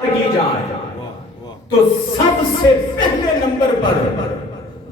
کی جائے تو سب سے پہلے نمبر پر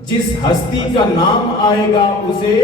جس ہستی کا نام آئے گا اسے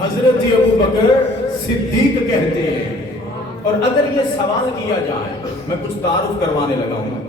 حضرت ابو بکر صدیق کہتے ہیں۔ اور اگر یہ سوال کیا جائے، میں کچھ تعارف کروانے لگا ہوں،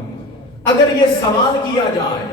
اگر یہ سوال کیا جائے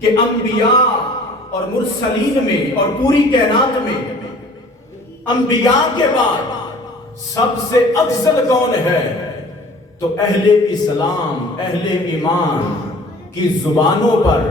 کہ انبیاء اور مرسلین میں اور پوری کائنات میں انبیاء کے بعد سب سے افضل کون ہے، تو اہل اسلام، اہل ایمان کی زبانوں پر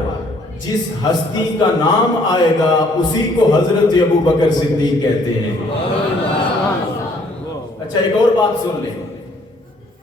جس ہستی کا نام آئے گا اسی کو حضرت ابو بکر صدیق کہتے ہیں۔ اچھا ایک اور بات سن لیں،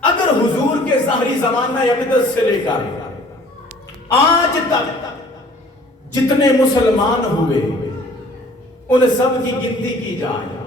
اگر حضور کے ظاہری زمانہ اقدس سے لے کر آج تک جتنے مسلمان ہوئے ان سب کی گنتی کی جائے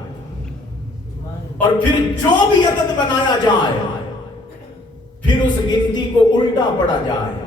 اور پھر جو بھی عدد بنایا جائے پھر اس گنتی کو الٹا پڑا جائے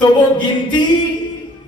تو وہ گنتی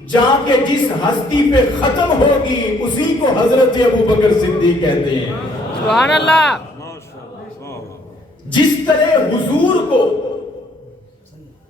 جا کے جس ہستی پہ ختم ہوگی اسی کو حضرت ابو بکر صدیق کہتے ہیں۔ سبحان اللہ۔ جس طرح حضور کو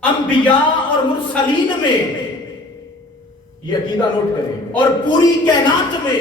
انبیاء اور مرسلین میں، یہ عقیدہ نوٹ کریں، اور پوری کائنات میں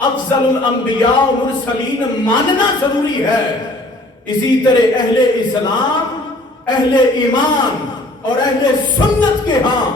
افضل الانبیاء و مرسلین ماننا ضروری ہے، اسی طرح اہل اسلام، اہل ایمان اور اہل سنت کے ہاں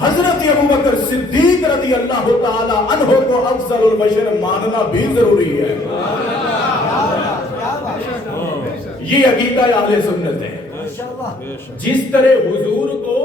حضرت ابو بکر صدیق رضی اللہ تعالی عنہ کو افضل البشر ماننا بھی ضروری ہے۔ یہ عقیدہ اہل سنت ہے۔ جس طرح حضور کو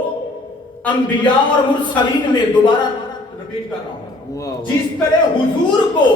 انبیاء اور مرسلین میں، دوبارہ ریپیٹ کر رہا ہوں، جس طرح حضور کو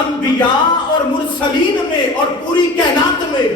انبیاء اور مرسلین میں اور پوری کائنات میں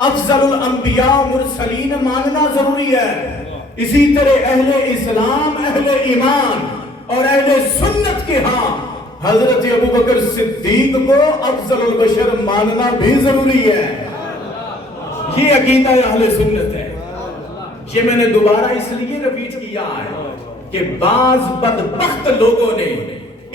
افضل الانبیاء و مرسلین ماننا ضروری ہے، اسی طرح اہل اسلام، اہل ایمان اور اہل سنت کے ہاں حضرت ابو بکر صدیق کو افضل البشر ماننا بھی ضروری ہے۔ یہ عقیدہ اہل سنت ہے۔ یہ میں نے دوبارہ اس لیے ریپیٹ کیا ہے کہ بعض بدبخت لوگوں نے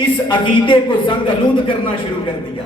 اس عقیدے کو زنگ آلود کرنا شروع کر دیا،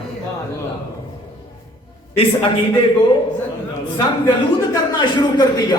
اس عقیدے کو زنگ آلود کرنا شروع کر دیا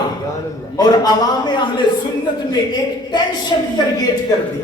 اور عوام اہل سنت میں ایک ٹینشن کریٹ کر دی۔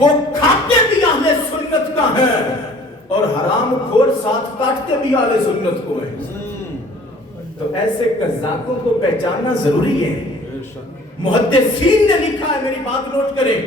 وہ کھاتے بھی اہل سنت کا ہے اور حرام خور ساتھ کاٹتے بھی اہل سنت کو ہے۔ تو ایسے قذاقوں کو پہچاننا ضروری ہے۔ محدثین نے لکھا ہے، میری بات نوٹ کریں،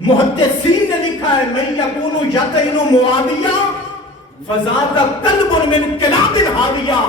محدثین نے لکھا ہے میں یکون یطعن معاویہ فذاک قلب من کلاب حاویہ،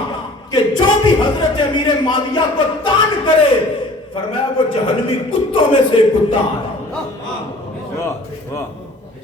کہ جو بھی حضرت امیر معاویہ کو طعن کرے فرمایا وہ جہنمی کتوں میں سے کتا ہے۔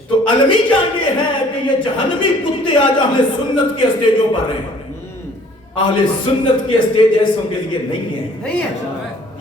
تو علمی جان یہ ہے کہ یہ جہنمی کتے آج اہل سنت کے اسٹیجوں پر ہیں، اہل سنت کے اسٹیج ایسوں کے لیے نہیں ہے۔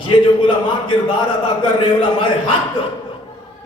یہ جو علماء کردار ادا کر رہے ہیں، علماء حق،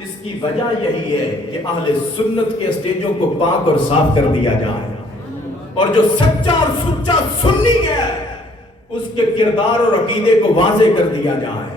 اس کی وجہ یہی ہے کہ اہل سنت کے اسٹیجوں کو پاک اور صاف کر دیا جائے اور جو سچا اور سچا سنی ہے اس کے کردار اور عقیدے کو واضح کر دیا جائے۔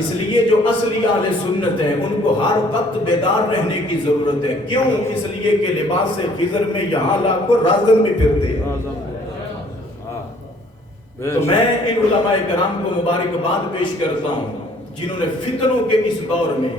اس لیے جو اصلی اہل سنت ہیں ان کو ہر وقت بیدار رہنے کی ضرورت ہے۔ کیوں؟ اس لیے کہ لباس خضر میں یہاں لاکھوں رازن میں پھرتے ہیں۔ تو میں ان علماء کرام کو مبارکباد پیش کرتا ہوں جنہوں نے فتنوں کے اس دور میں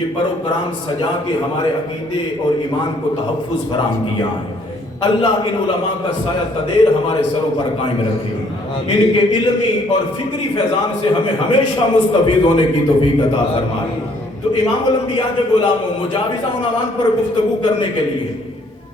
یہ پروگرام سجا کے ہمارے عقیدے اور ایمان کو تحفظ فراہم کیا ہے۔ اللہ ان علماء کا سایہ تدیر ہمارے سروں پر قائم رکھے، ان کے علمی اور فکری فیضان سے ہمیں ہمیشہ مستفید ہونے کی توفیق عطا فرمائے۔ تو امام الانبیاء کے غلاموں، مجاوزہ عنوان پر گفتگو کرنے کے لیے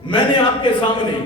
میں نے آپ کے سامنے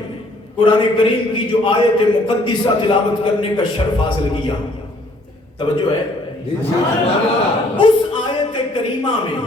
قرآن کریم کی جو آیت مقدسہ تلاوت کرنے کا شرف حاصل کیا، توجہ ہے، اس آیت کریمہ میں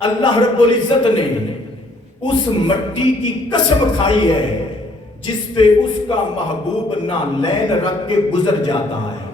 اللہ رب العزت نے اس مٹی کی قسم کھائی ہے جس پہ اس کا محبوب نالین رکھ کے گزر جاتا ہے،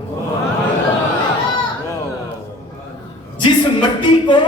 جس مٹی کو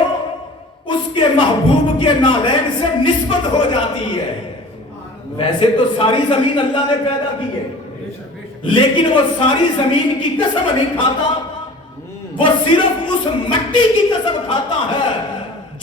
اس کے محبوب کے نالین سے نسبت ہو جاتی ہے۔ ویسے تو ساری زمین اللہ نے پیدا کی ہے لیکن وہ ساری زمین کی قسم نہیں کھاتا، وہ صرف اس مٹی کی قسم کھاتا ہے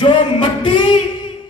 جو مٹی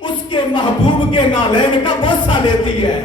اس کے محبوب کے نالین کا بوسہ لیتی ہے۔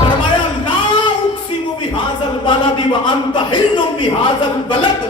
فرمایا لا اقسم بہذا والبلد وانت حل بهذا البلد،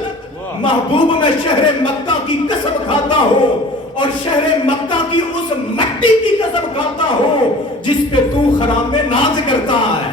محبوب میں شہر مکہ کی قسم کھاتا ہوں اور شہر مکہ کی اس مٹی کی قسم کھاتا ہوں جس پہ تو خرام میں ناز کرتا ہے۔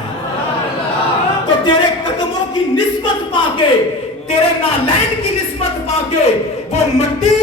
تو تیرے قدموں کی نسبت پا کے، تیرے نالین کی نسبت پا کے وہ مٹی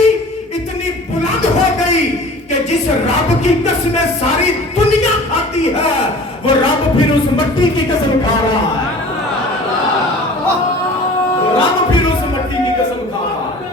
اتنی بلند ہو گئی کہ جس رب کی قسمیں ساری دنیا کھاتی ہے وہ رب پھر اس مٹی کی قسم کھا رہا ہے۔ رب پھر اس مٹی کی قسم کھا رہا ہے۔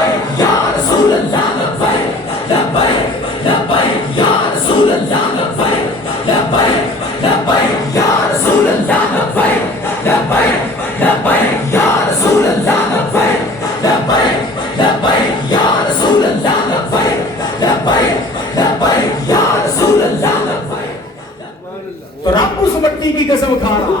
یا رسول اللہ لبیک لبیک لبیک یا رسول اللہ لبیک لبیک لبیک یا رسول اللہ لبیک لبیک لبیک یا رسول اللہ لبیک لبیک لبیک یا رسول اللہ لبیک لبیک لبیک یا رسول اللہ لبیک۔ تو رب اس مٹی کی قسم کھا رہا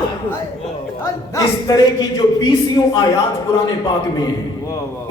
ہے۔ اس طرح کی جو 20 آیات قرآن پاک میں ہیں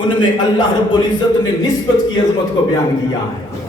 ان میں اللہ رب العزت نے نسبت کی عظمت کو بیان کیا ہے۔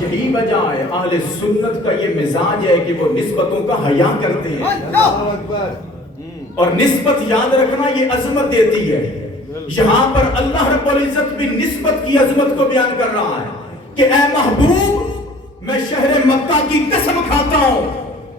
یہی وجہ ہے اہل سنت کا یہ مزاج ہے کہ وہ نسبتوں کا حیا کرتے ہیں، اور نسبت یاد رکھنا یہ عظمت دیتی ہے۔ یہاں پر اللہ رب العزت بھی نسبت کی عظمت کو بیان کر رہا ہے کہ اے محبوب میں شہر مکہ کی قسم کھاتا ہوں،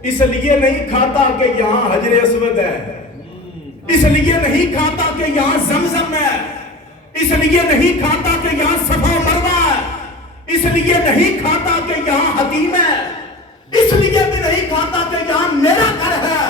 اس لیے نہیں کھاتا کہ یہاں حجر اسود ہے، اس لیے نہیں کھاتا کہ یہاں زمزم ہے، اس لیے نہیں کھاتا کہ یہاں صفا مروہ ہے، اس لیے نہیں کھاتا کہ یہاں حتیم ہے، اس لیے بھی نہیں کھاتا کہ یہاں میرا گھر ہے۔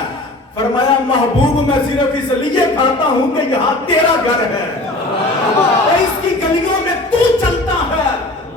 فرمایا محبوب میں صرف اس لیے کھاتا ہوں کہ یہاں تیرا گھر ہے، اور اس کی گلیوں میں تو چلتا ہے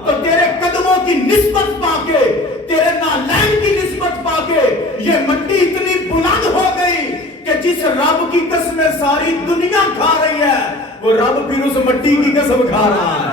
تو تیرے قدموں کی نسبت پا کے، تیرے نالین کی نسبت پا کے یہ مٹی اتنی بلند ہو گئی کہ جس رب کی قسمیں ساری دنیا کھا رہی ہے وہ رب پھر اس مٹی کی قسم کھا رہا ہے۔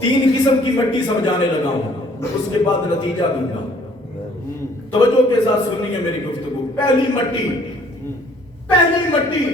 3 قسم کی مٹی سمجھانے لگا ہوں، اس کے بعد نتیجہ دوں گا، توجہ کے ساتھ سننی ہے میری گفتگو۔ پہلی مٹی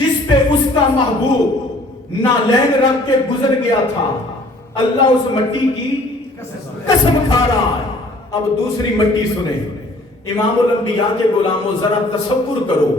جس پہ اس کا محبوب نالین رکھ کے گزر گیا تھا، اللہ اس مٹی کی قسم کھا رہا ہے۔ اب دوسری مٹی سنیں، امام الانبیاء کے غلاموں ذرا تصور کرو،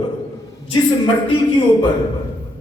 جس مٹی کے اوپر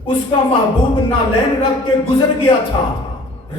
اس کا محبوب نالین رکھ کے گزر گیا تھا،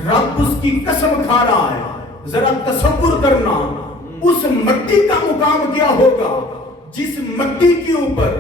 رب اس کی قسم کھا رہا ہے۔ ذرا تصور کرنا اس مٹی کا مقام کیا ہوگا جس مٹی کے اوپر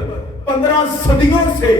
15 صدیوں سے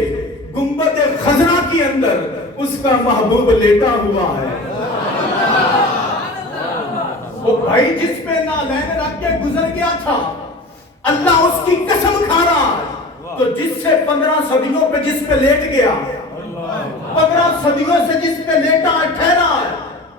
گنبد خضرا کے اندر اس کا محبوب لیٹا ہوا ہے۔ وہ بھائی جس پہ نالین رکھ کے گزر گیا تھا، اللہ اس کی قسم کھا رہا ہے، تو جس سے 15 صدیوں پہ جس پہ لیٹ گیا، 15 صدیوں سے جس پہ لیٹا ٹھہرا ہے،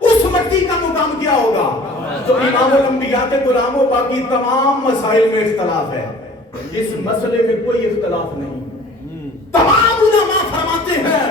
اس مٹی کا مقام کیا ہوگا؟ تو امام الانبیاء کے غلاموں باقی تمام مسائل میں اختلاف ہے، اس مسئلے میں کوئی اختلاف نہیں۔ تمام علماء فرماتے ہیں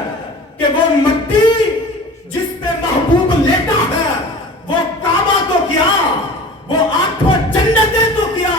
کہ وہ مٹی جس پہ محبوب لیٹا ہے وہ کعبہ تو کیا، وہ 8 جنتیں تو کیا،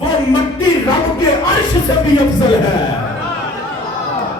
وہ مٹی رب کے عرش سے بھی افضل ہے۔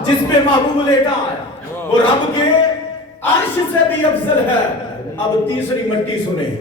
جس پہ محبوب لیٹا ہے وہ رب کے عرش سے بھی افضل ہے۔ اب تیسری مٹی سنیں،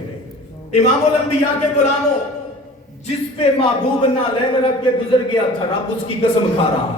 امام الانبیاء کے غلاموں، جس پہ محبوب نالین رکھ کے گزر گیا تھا، رب اس کی قسم کھا رہا،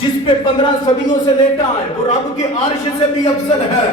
جس پہ 15 صدیوں سے لیٹا ہے وہ رب کے عرش سے بھی افضل ہے۔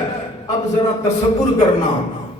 اب ذرا تصور کرنا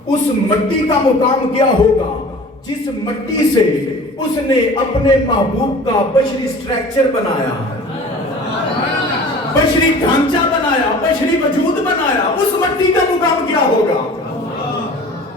اس مٹی کا مقام کیا ہوگا جس مٹی سے اس نے اپنے محبوب کا بشری سٹرکچر بنایا، بشری ڈھانچہ بنایا، بشری وجود بنایا، اس مٹی کا مقام کیا ہوگا؟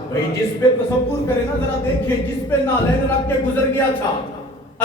بھئی جس پہ تصور کرے نا، ذرا دیکھیں، جس پہ نالین رکھ کے گزر گیا تھا،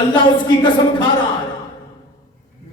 اللہ اس کی قسم کھا رہا ہے،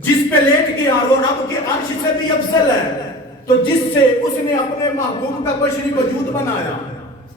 جس پہ لیٹ گیا وہ رب کے عرش سے بھی افضل ہے، تو جس سے اس نے اپنے محبوب کا بشری وجود بنایا۔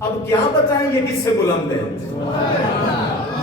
اب کیا بتائیں یہ کس سے بلند ہے؟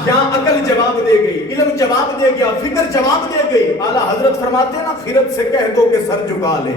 یہاں عقل جواب دے گئی، علم جواب دے گیا، فکر جواب دے گئی۔ اعلیٰ حضرت فرماتے ہیں نا، خیرت سے کہہ دو کہ سر جھکا لے،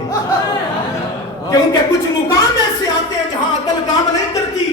کیونکہ کچھ مقام ایسے آتے ہیں جہاں عقل کام نہیں کرتی۔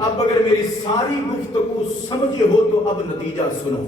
اب اگر میری ساری گفتگو سمجھے ہو تو اب نتیجہ سنو۔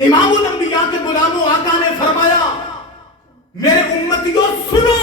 امام الانبیاء کے غلاموں، آقا نے فرمایا میرے امتیوں سنو،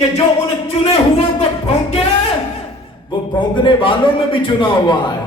کہ جو ان چنے ہوئے کو بھونکے وہ بھونکنے والوں میں بھی چنا ہوا ہے،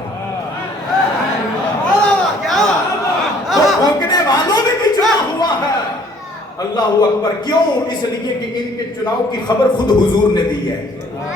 وہ بھونکنے والوں میں بھی چنا ہوا ہے۔ اللہ اکبر۔ کیوں؟ اس لیے کہ ان کے چناؤ کی خبر خود حضور نے دی ہے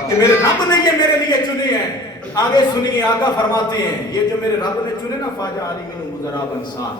کہ میرے رب نے یہ میرے لیے چنے ہیں۔ آگے سنیے، آقا فرماتے ہیں یہ جو میرے رب نے چنے نا خواجہ علی من مضراب انصار،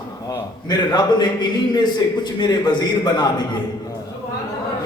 میرے رب نے انہی میں سے کچھ میرے وزیر بنا دیے۔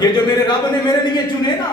یہ جو میرے رب نے میرے لیے چنے نا،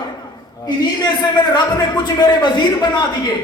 انہی میں سے میرے رب نے کچھ میرے وزیر بنا دیے۔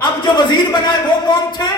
اب جو وزیر بنائے وہ کون تھے؟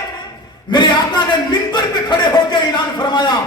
میرے آقا نے منبر پہ کھڑے ہو کے اعلان فرمایا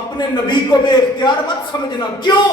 اپنے نبی کو بے اختیار مت سمجھنا۔ کیوں؟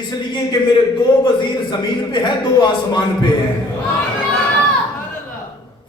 اس لیے کہ میرے 2 وزیر زمین پہ ہے، 2 آسمان پہ ہے۔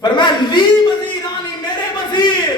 فرمایا لی وزیرانی، میرے وزیر۔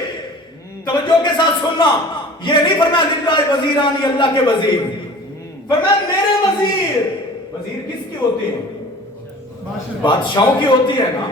توجہ کے ساتھ سننا، یہ نہیں فرمایا للہ وزیرانی، اللہ کے وزیر۔ فرمایا میرے وزیر۔ وزیر کس کے ہوتے ہیں؟ بادشاہوں کی ہوتی ہے نا۔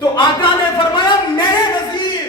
تو آقا نے فرمایا میرے وزیر،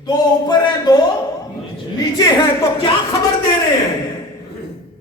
2 اوپر ہیں 2 نیچے ہیں، تو کیا خبر دے رہے ہیں؟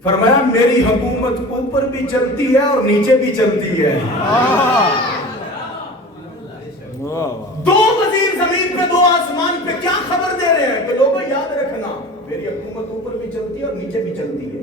فرمایا میری حکومت اوپر بھی چلتی ہے اور نیچے بھی چلتی ہے۔ 2 وزیر زمین پہ 2 آسمان پہ، کیا خبر دے رہے ہیں کہ لوگوں یاد رکھنا میری حکومت اوپر بھی چلتی ہے اور نیچے بھی چلتی ہے۔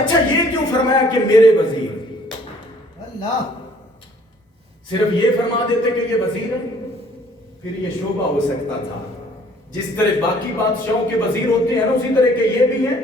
اچھا یہ کیوں فرمایا کہ میرے وزیر؟ اللہ صرف یہ فرما دیتے کہ یہ وزیر ہے، پھر یہ شعبہ ہو سکتا تھا۔ جس طرح باقی بادشاہوں کے وزیر ہوتے ہیں نا، اسی طرح کے یہ بھی ہیں۔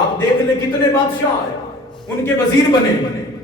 آپ دیکھ لیں کتنے بادشاہ ہیں، ان کے وزیر بنے،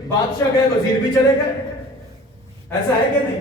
بادشاہ گئے وزیر بھی چلے گئے، ایسا ہے کہ نہیں؟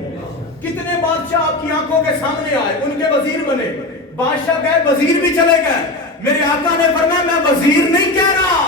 کتنے بادشاہ آپ کی آنکھوں کے سامنے آئے، ان کے وزیر بنے، بادشاہ گئے وزیر بھی چلے گئے۔ میرے آقا نے فرمایا میں وزیر نہیں کہہ رہا،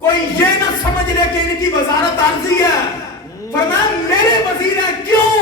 کوئی یہ نہ سمجھ لے کہ ان کی وزارت عارضی ہے۔ فرمایا میرے وزیر ہیں۔ کیوں؟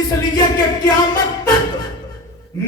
اس لیے کہ قیامت تک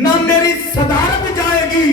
نہ میری صدارت جائے گی،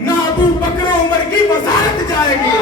نہ ابو بکر و عمر کی وزارت جائے گی۔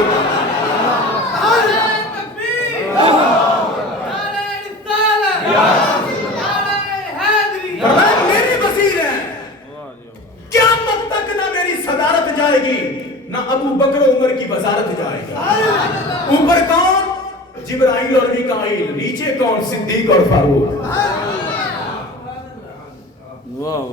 میرے وزیر ہیں، قیامت تک نہ میری صدارت جائے گی، نہ ابو بکر و عمر کی وزارت جائے گی۔ اوپر کون؟ جبرائیل اور میکائیل، نیچے کون؟ صدیق اور فاروق۔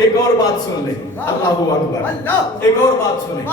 ایک اور بات سن لیں، اللہ اکبر، ایک اور بات سنیں،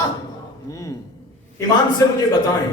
ایمان سے مجھے بتائیں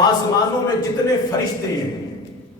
آسمانوں میں جتنے فرشتے ہیں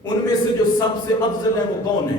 ان میں سے جو سب سے افضل ہے وہ کون ہے؟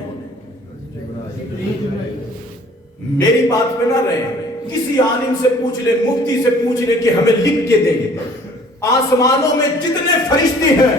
میری بات پہ نہ رہے، کسی عالم سے پوچھ لے، مفتی سے پوچھ لے کہ ہمیں لکھ کے دیں، آسمانوں میں جتنے فرشتے ہیں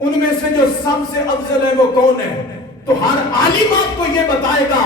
ان میں سے جو سب سے افضل ہے وہ کون ہے؟ تو ہر عالم آپ کو یہ بتائے گا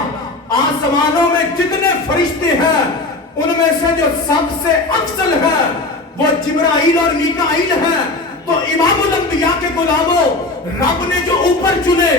آسمانوں میں جتنے فرشتے ہیں ان میں سے جو سب سے افضل ہے وہ جبرائیل اور میکائیل ہیں۔ تو امام الانبیاء کے غلاموں، رب نے جو اوپر چنے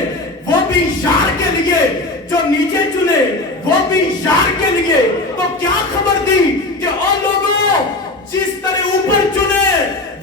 وہ بھی یار کے لیے، جو نیچے چنے وہ بھی یار کے لیے۔ تو کیا خبر دی کہ اور لوگوں جس طرح اوپر چنے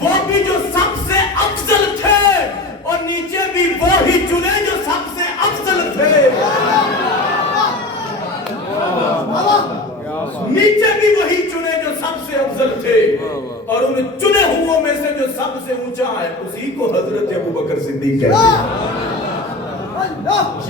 وہ بھی جو سب سے افضل تھے اور نیچے بھی وہی چنے جو سب سے افضل تھے، نیچے بھی وہی چنے جو سب سے افضل تھے، اور ان چنے ہوئوں میں سے جو سب سے اونچا ہے اسی کو حضرت ابوبکر صدیق کہتے ہیں۔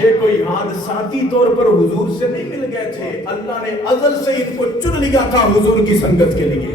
یہ کوئی حادثاتی طور پر حضور سے نہیں مل گئے تھے، اللہ نے ازل سے ان کو چن لیا تھا حضور کی سنگت کے لیے،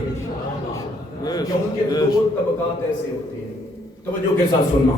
کیونکہ 2 طبقات ایسے ہوتے ہیں، توجہ کے ساتھ سننا،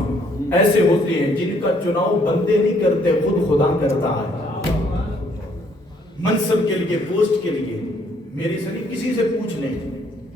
ایسے ہوتے ہیں جن کا چناؤ بندے نہیں کرتے، خود خدا کرتا ہے۔ منصب کے لیے، پوسٹ کے لیے، میری سے نہیں کسی سے پوچھ لیں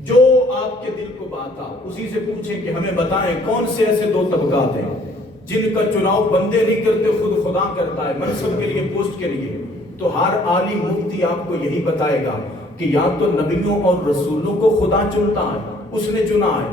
جو آپ کے دل کو بات آ، اسی سے پوچھیں کہ ہمیں بتائیں کون سے ایسے 2 طبقات ہیں جن کا چناؤ بندے نہیں کرتے، خود خدا کرتا ہے، منصب کے لیے، پوسٹ کے لیے۔ تو ہر عالم مفتی آپ کو یہی بتائے گا کہ یا تو نبیوں اور رسولوں کو خدا چنتا ہے، اس نے چنا ہے،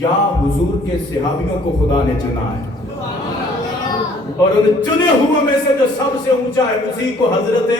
یا حضور کے صحابیوں کو خدا نے چنا ہے، اور ان چنے ہوئے میں سے جو سب سے اونچا ہے اسی کو حضرت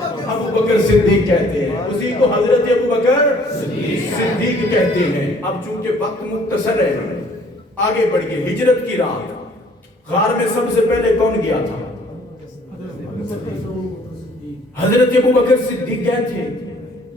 ابوبکر صدیق کہتے ہیں، اسی کو حضرت ابوبکر صدیق کہتے ہیں۔ اب چونکہ وقت مختصر ہے، آگے بڑھ گئے، ہجرت کی رات، غار میں سب سے پہلے کون گیا تھا؟ حضرت ابوبکر صدیق گئے تھے،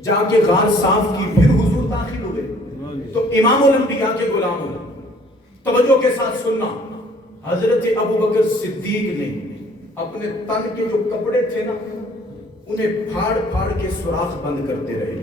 جا کے غار صاف کی، پھر حضور داخل ہوئے۔ تو امام الانبیاء کے غلاموں، توجہ کے ساتھ سننا، حضرت ابو بکر صدیق نے اپنے تن کے جو کپڑے تھے نا انہیں پھاڑ پھاڑ کے سوراخ بند کرتے رہے.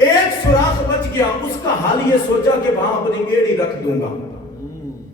ایک سوراخ بچ گیا, اس کا حال یہ سوچا کہ وہاں اپنی ایڑی رکھ دوں گا.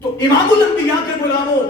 تو امام الانبیاء کے غلاموں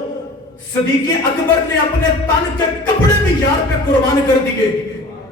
صدیق اکبر نے اپنے تن کے کپڑے بھی یار پہ قربان کر دیے,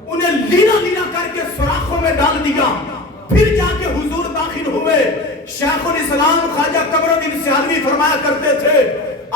انہیں لینا لینا کر کے سوراخوں میں ڈال دیا. پھر جا کے حضور داخل ہوئے. شیخ الاسلام خواجہ قمر الدین سیالوی فرمایا کرتے تھے,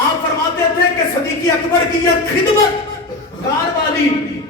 آپ فرماتے تھے کہ صدیق اکبر کی یہ خدمت غار والی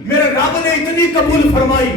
میرے رب نے اتنی قبول فرمائی,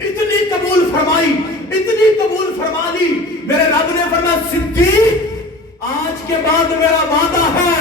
اتنی قبول فرمائی, اتنی قبول فرما لی. میرے رب نے فرمایا صدیق آج کے بعد میرا وعدہ ہے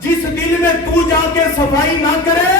جس دل میں تو جا کے صفائی نہ کرے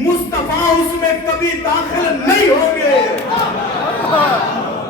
مصطفیٰ اس میں کبھی داخل نہیں ہوں گے,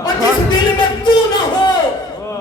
اور جس دل میں تو نہ ہو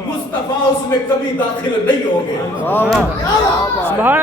مصطفیٰ اس میں کبھی داخل نہیں ہوں گے.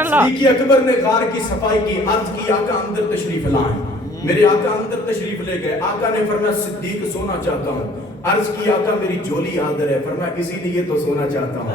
صدیق اکبر نے غار کی صفائی کی, عرض کی آقا اندر تشریف لائیں. میرے آقا اندر تشریف لے گئے. آقا نے فرمایا صدیق سونا چاہتا ہوں. عرض کی آقا میری جھولی حاضر ہے. فرمایا اسی لیے تو سونا چاہتا ہوں.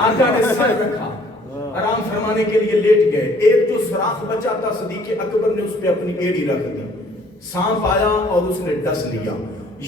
آقا نے سر رکھا, آرام فرمانے کے لیے لیٹ گئے. ایک جو سوراخ بچا تھا صدیق اکبر نے اس پہ اپنی ایڑی رکھ دی. سانپ آیا اور اس نے ڈس لیا.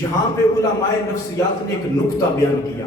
یہاں پہ علماء نفسیات نے ایک نکتہ بیان کیا.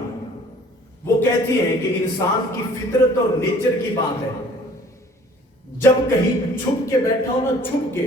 وہ کہتی ہیں کہ انسان کی فطرت اور نیچر کی بات ہے, جب کہیں چھپ کے بیٹھا ہو نا, چھپ کے,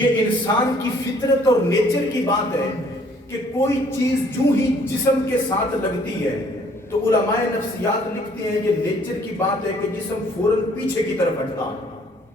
یہ انسان کی فطرت اور نیچر کی بات ہے کہ کوئی چیز جو ہی جسم کے ساتھ لگتی ہے تو علماء نفسیات لکھتے ہیں یہ نیچر کی بات ہے کہ جسم فوراً پیچھے کی طرف ہٹتا,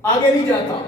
آگے نہیں جاتا.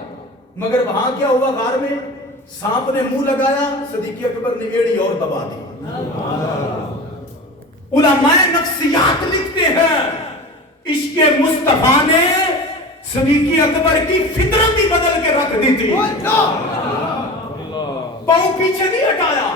مگر وہاں کیا ہوا, غار میں سانپ نے منہ لگایا, صدیق اکبر نے ایڑی اور دبا دی. علماء نفسیات لکھتے ہیں عشق مصطفیٰ نے صدیق اکبر کی فطرت ہی بدل کے رکھ دی تھی. پاؤں پیچھے نہیں ہٹایا,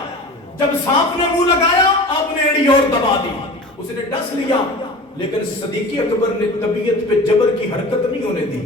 جب سانپ نے منہ لگایا آپ نے ایڑی اور دبا دی. اس نے ڈس لیا, لیکن صدیق اکبر نے طبیعت پہ جبر کی حرکت نہیں ہونے دی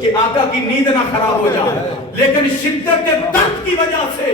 کہ آقا کی نیند نہ خراب ہو جائے. لیکن شدت درد کی وجہ سے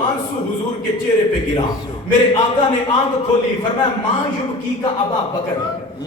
آنسو حضور کے چہرے پہ گرا. میرے آقا نے آنکھ کھولی, فرمایا ماں یبکی کا ابا بکر,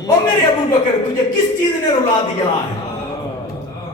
او میرے ابو بکر تجھے کس چیز نے رلا دیا ہے؟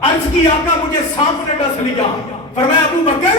عرض کی آقا مجھے سانپ نے ڈس لیا. فرمایا ابو بکر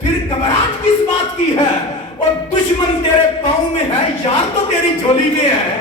پھر گھبراہٹ کس بات کی ہے؟ اور دشمن تیرے پاؤں میں ہے, یار تو تیری جھولی میں ہے,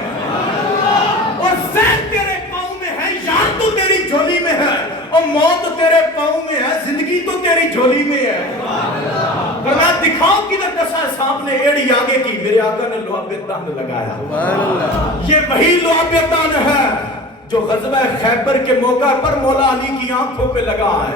اور زہر تیرے پاؤں میں ہے, یار تو تیری جھولی میں ہے, اور موت تیرے پاؤں میں ہے, زندگی تو تیری جھولی میں ہے. فرمایا دکھاؤ کدھر ڈسا ہے سانپ نے. ایڑی آگے کی. میرے آقا نے لعاب تن لگایا. یہ وہی لعاب تن ہے جو غزوہ خیبر کے موقع پر مولا علی کی آنکھوں پہ لگا ہے,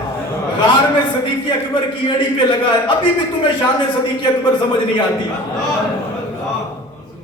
غار میں صدیق اکبر کی ایڑی پہ لگا ہے. ابھی بھی تمہیں شان صدیق اکبر سمجھ نہیں آتی.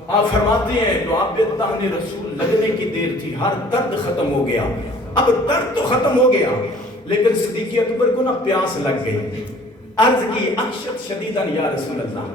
آپ فرماتے ہیں لعاب تن رسول لگنے کی دیر تھی, ہر درد ختم ہو گیا. اب درد تو ختم ہو گیا لیکن صدیق اکبر کو نا پیاس لگ گئی. عرض کی اکشت شدیداً یا رسول اللہ,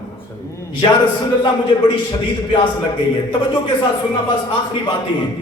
یا رسول اللہ مجھے بڑی شدید پیاس لگ گئی ہے. توجہ کے ساتھ سننا, بس آخری باتیں ہیں.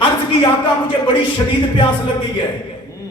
عرض کی آقا مجھے بڑی شدید پیاس لگ گئی ہے.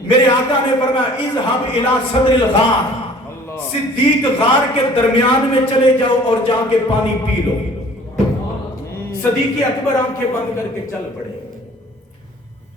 میرے آقا نے فرمایا اذهب الى صدر الغار, صدیق غار کے درمیان میں چلے جاؤ اور جا کے پانی پی لو. صدیق اکبر آنکھیں بند کر کے چل پڑے.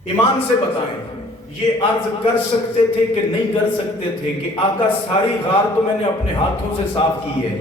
ایمان سے بتائیں یہ عرض کر سکتے تھے کہ نہیں کر سکتے تھے کہ آقا ساری غار تو میں نے اپنے ہاتھوں سے صاف کی ہے,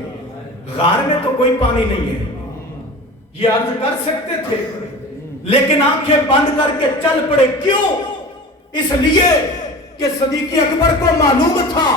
غار میں تو کوئی پانی نہیں ہے. یہ عرض کر سکتے تھے لیکن آنکھیں بند کر کے چل پڑے. کیوں؟ اس لیے کہ صدیق اکبر کو معلوم تھا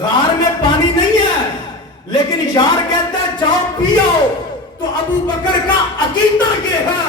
غار میں پانی نہیں ہے, لیکن یار کہتا ہے جاؤ پیو. تو ابو بکر کا عقیدہ یہ ہے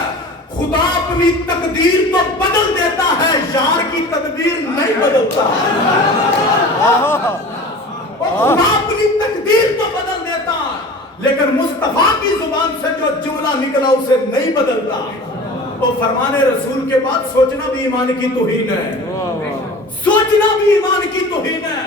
خدا اپنی تقدیر تو بدل دیتا ہے, یار کی تقدیر نہیں بدلتا. خدا اپنی تقدیر تو بدل دیتا لیکن مصطفیٰ کی زبان سے جو جملہ نکلا اسے نہیں بدلتا. تو فرمان رسول کے بعد سوچنا بھی ایمان کی توہین ہے, سوچنا بھی ایمان کی توہین ہے.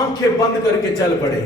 آنکھیں بند کر کے چل پڑے.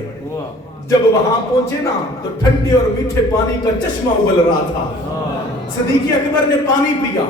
جب وہاں پہنچے نا تو ٹھنڈے اور میٹھے پانی کا چشمہ ابل رہا تھا. صدیق اکبر نے پانی پیا,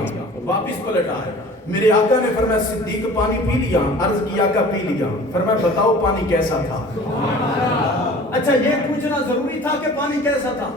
واپس پلٹ آئے. میرے آقا نے فرمایا صدیق پانی پی لیا؟ عرض کی آقا پی لیا. فرمایا بتاؤ پانی کیسا تھا؟ اچھا یہ پوچھنا ضروری تھا کہ پانی کیسا تھا؟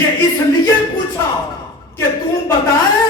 یہ اس لیے پوچھا کہ تم بتائے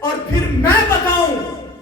اور پھر میں بتاؤں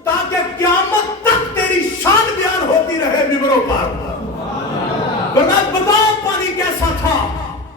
تاکہ قیامت تک تیری شان بیان ہوتی رہے ممبروں پر. ورنہ بتاؤ پانی کیسا تھا.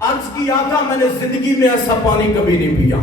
عرض کی آقا میں نے زندگی میں ایسا پانی کبھی نہیں پیا.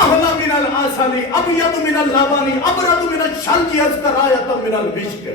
احلا من العسل ابیض من اللبن ابرد من الثلج اذکر آیۃ من المشک.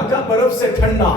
آقا برف سے ٹھنڈا،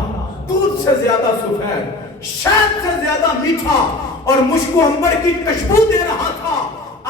دودھ سے زیادہ سفید، شہد سے زیادہ میٹھا اور مشک و عنبر کی خوشبو دے رہا تھا.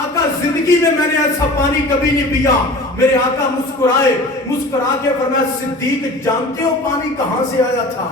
آقا زندگی میں نے ایسا پانی کبھی نہیں پیا. میرے آقا مسکرائے، مسکرا کے فرمایا صدیق جانتے ہو پانی کہاں سے آیا تھا؟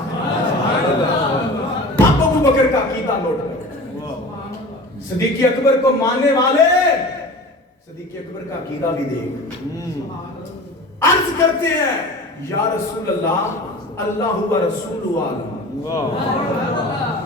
اب ابو بکر کا عقیدہ لوٹ گیا. صدیق اکبر کو ماننے والے صدیق اکبر کا عقیدہ بھی دیکھ. عرض کرتے ہیں یا رسول اللہ اللہ و رسول عالم.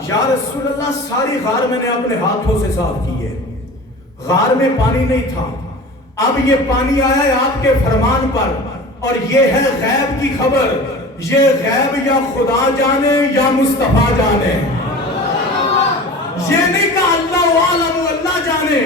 یا رسول اللہ ساری غار میں نے اپنے ہاتھوں سے صاف کی ہے، غار میں پانی نہیں تھا، اب یہ پانی آیا ہے آپ کے فرمان پر، اور یہ ہے غیب کی خبر. یہ غیب یا خدا جانے یا مصطفیٰ جانے. یہ نہیں کہا اللہ عالم اللہ جانے.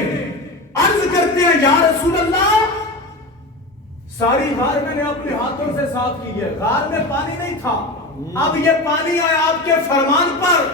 عرض کرتے ہیں یا رسول اللہ ساری غار میں نے اپنے ہاتھوں سے صاف کی ہے، غار میں پانی نہیں تھا، اب یہ پانی آیا آپ کے فرمان پر،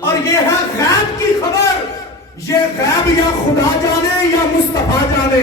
اور یہ ہے غیب کی خبر. یہ غیب یا خدا جانے یا مصطفیٰ جانے.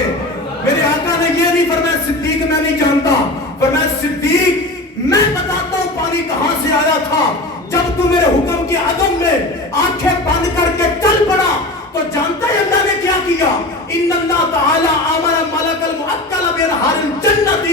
میرے آقا نے یہ نہیں فرمایا صدیق میں نہیں جانتا، فرمایا صدیق میں بتاتا ہوں پانی کہاں سے آیا تھا. جب تو میرے حکم کے عدم میں آنکھیں بند کر کے چل پڑا تو جانتا ہے اللہ نے کیا کیا؟ ان اللہ تعالی امر ملک المؤکل بنہار الجنت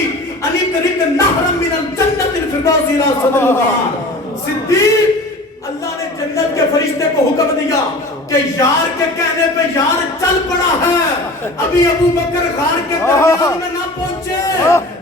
ان یقرق نہرا من الجنت الفردوس الی صدر الغار. صدیق اللہ نے جنت کے فرشتے کو حکم دیا کہ یار کے کہنے پہ یار چل پڑا ہے، ابھی ابو بکر غار کے درمیان میں نہ پہنچے،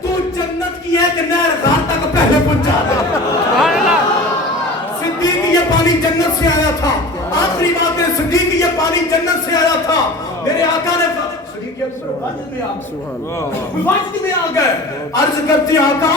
تو جنت کی ایک نہر غار تک پہلے پہنچا دے. صدیق یہ پانی جنت سے آیا تھا. آخری بات ہے صدیق یہ پانی جنت سے آیا تھا. میرے آقا نے صدیق اکبر واجد میں آ گئے. عرض کرتے آقا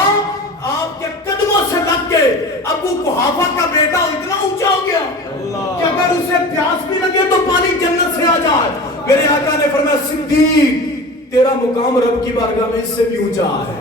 آپ کے قدموں سے لگ کے ابو قحافہ کا بیٹا اتنا اونچا ہو گیا کہ اگر اسے پیاس بھی لگے تو پانی جنت سے آ جائے. میرے آقا نے فرمایا صدیق تیرا مقام رب کی بارگاہ میں اس سے بھی اونچا ہے.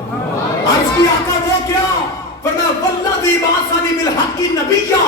عرض کی آقا وہ کیا؟ فرمایا والذی بعثنی بالحق نبیا.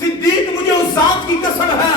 صدیق مجھے اس ذات کی قسم ہے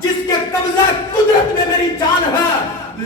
جس کے قبضہ قدرت میں میری جان ہے،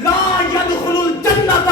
لا يدخل الجنت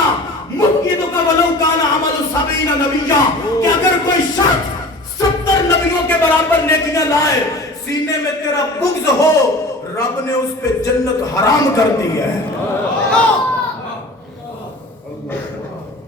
مبغضک ولو کان عمل 70 نبیا. کہ اگر کوئی شخص 70 نبیوں کے برابر نیکیاں لائے سینے میں تیرا بغض ہو، رب نے اس پہ جنت حرام کر دی ہے.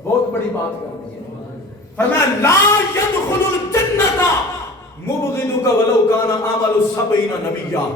بہت بڑی بات کر دی ہے. فرمایا لا يدخل الجنت مبغضک ولو کان عمل 70 نبیا.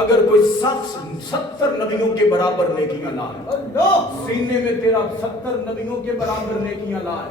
اگر کوئی شخص 70 نبیوں کے برابر نیکیاں لائے، سینے میں تیرا 70 نبیوں کے برابر نیکیاں لائے،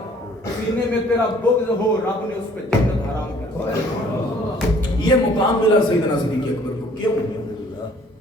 سینے میں تیرا بغض ہو، رب نے اس پہ جنت حرام کر دی. یہ مقام ملا سیدنا صدیق اکبر کو.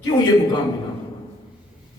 کیوں یہ مقام ملا؟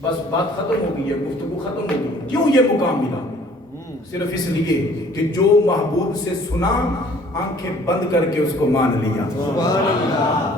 بس بات ختم ہو گئی ہے، گفتگو ختم ہو گئی. کیوں یہ مقام ملا؟ صرف اس لیے کہ جو محبوب سے سنا آنکھیں بند کر کے اس کو مان لیا.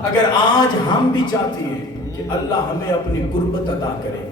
اگر آج ہم بھی چاہتے ہیں کہ اللہ ہمیں اپنی قربت عطا کرے،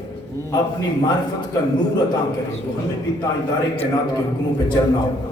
اپنی معرفت کا نور عطا کرے، تو ہمیں بھی تاجدار کائنات کے حکموں پہ چلنا ہوگا.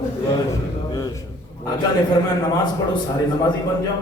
آقا نے فرمایا نماز پڑھو سارے نمازی بن جاؤ.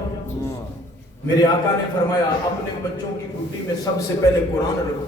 میرے آقا نے فرمایا اپنے بچوں کی گھٹی میں سب سے پہلے قرآن رکھو.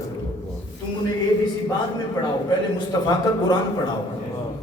تم انہیں اے بی سی بعد میں پڑھاؤ، پہلے مصطفیٰ کا قرآن پڑھاؤ.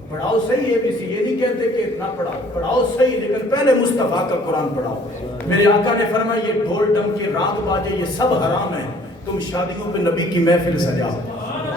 پڑھاؤ صحیح اے بی سی، یہ نہیں کہتے کہ اتنا پڑھاؤ صحیح، لیکن پہلے مصطفیٰ کا قرآن پڑھاؤ. میرے آقا نے فرمایا یہ ڈھول ڈم کی راگ باجے یہ سب حرام ہے. تم شادیوں پہ نبی کی محفل سجاؤ،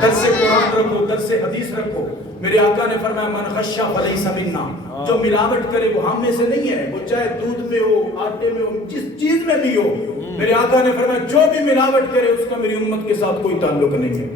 درس قرآن رکھو، درس حدیث رکھو. میرے آقا نے فرمایا من غش فلیس منا. جو ملاوٹ کرے وہ ہم میں سے نہیں ہے، وہ چاہے دودھ میں ہو، آٹے میں ہو، جس چیز میں بھی ہو. میرے آقا نے فرمایا جو بھی ملاوٹ کرے اس کا میری امت کے ساتھ کوئی تعلق نہیں ہے.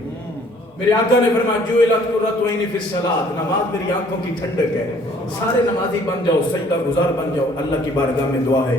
میرے آقا نے فرمایا جعلت قرۃ عینی فی الصلاۃ. نماز میری آنکھوں کی ٹھنڈک ہے. سارے نمازی بن جاؤ، سجدہ گزار بن جاؤ. اللہ کی بارگاہ میں دعا ہے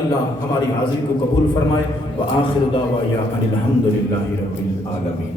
اللہ ہماری حاضری کو قبول فرمائے. وآخر دعوانا ان الحمد للہ رب العالمین.